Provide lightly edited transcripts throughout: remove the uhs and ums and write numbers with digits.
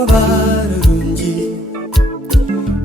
izuba rirungi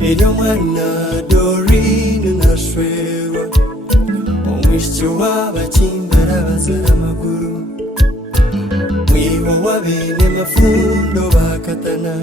iryo mwana Dorine nashwerwa umwishyo w'abakimbara bazara amaguru mwiho wa bene mafundo bakatana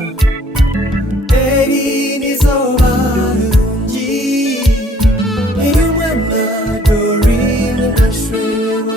Dorine izuba rirungi iryo mwana Dorine nashwerwa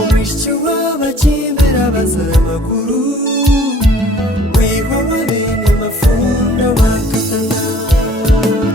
umwishyo w'abakimbara bazara amaguru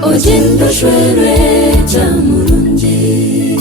Ogendo shwere chamurungi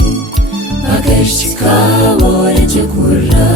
Akeshika bore chekura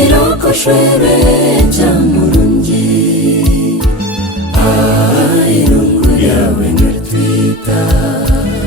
Iroko shwere chamurungi Irungu yawe ngertwita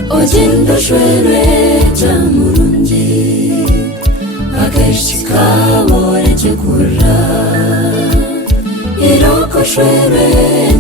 Ogendo shwere chamurungi Akeshika bore chekura Iroko shwere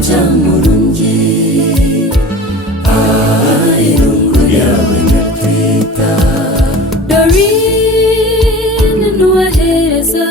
chamurungi Irungu yawe ngertwita Dorine nuwahereza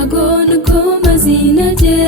agona ko mazina je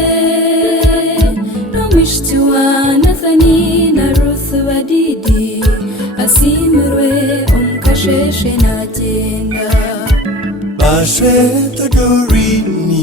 Nomishti wa Nathani na Ruth badidi Asimurwe omkasheshe nagenda Bashweto Dorine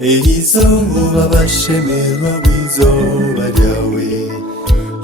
izuba bashemerwa wizoba ryawe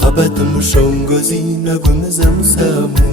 abata mushongozi nagomeza musamu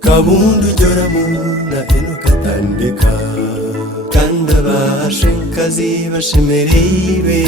kabundu joramu na eno katandika kanda bashenkazi bashemereiwe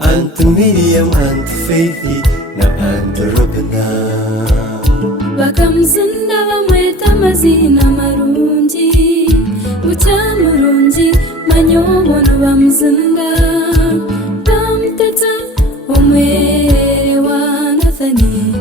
Aunt Miriam, Aunt Faithy na Aunt Robina bakamuzina bamweta amazina marungi bucyamurungi manyobono bamuzinda bamuteta umwere wa Nathani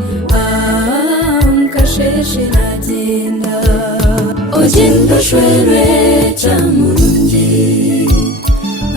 umkasheshe nagenda Ogendo shwere chamurungi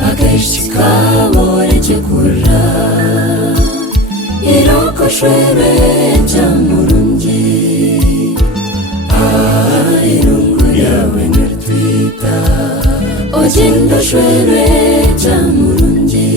Akeshika bore chekura Iroko shwere chamurungi Irungu yawe ngertwita Ogendo shwere chamurungi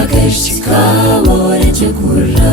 Akeshika bore chekura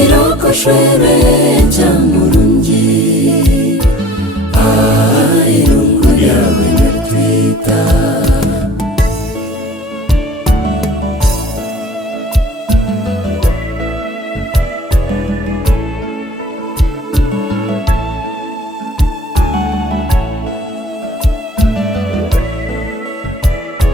Iroko shwere chamurungi Irungu yawe ngertwita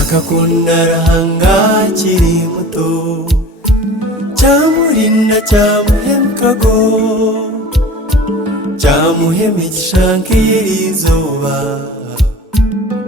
akakunda rahanga kiri muto cyamurinda cyamuhemukago cyamuhema igishanke yirizoba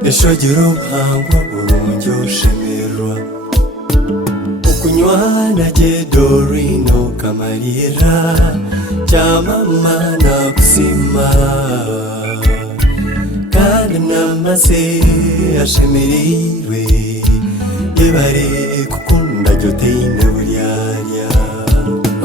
eshogera ubuhangwa burungi oshemerwa ukunywana je Dorine kamarira cyamama nakusima kandi namase ashemerirwe yebare kukunda joteine buryarya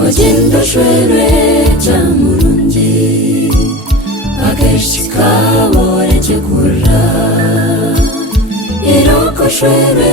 Ogendo shwere chamurungi Akeshika bore chekura Iroko shwere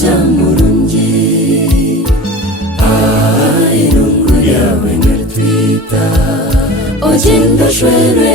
chamurungi Irungu yawe ngertwita Ogendo shwere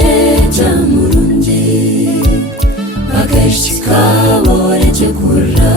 chamurungi Akeshika bore chekura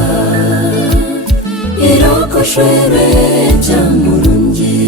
Iroko shwere chamurungi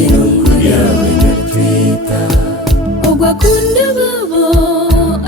Irungu yawe ngertwita ogwakunda babo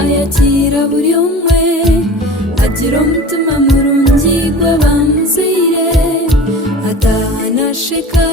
ayakira buri umwe agira umutima murungi gw'abamuzaire atahana asheka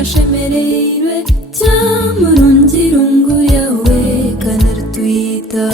ashemereirwe cyamurungi irungu yawe kanartwita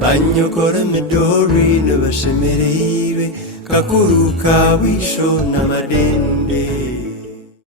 banyokora Dorine bashemereirwe kakuru kabwisho n'amadende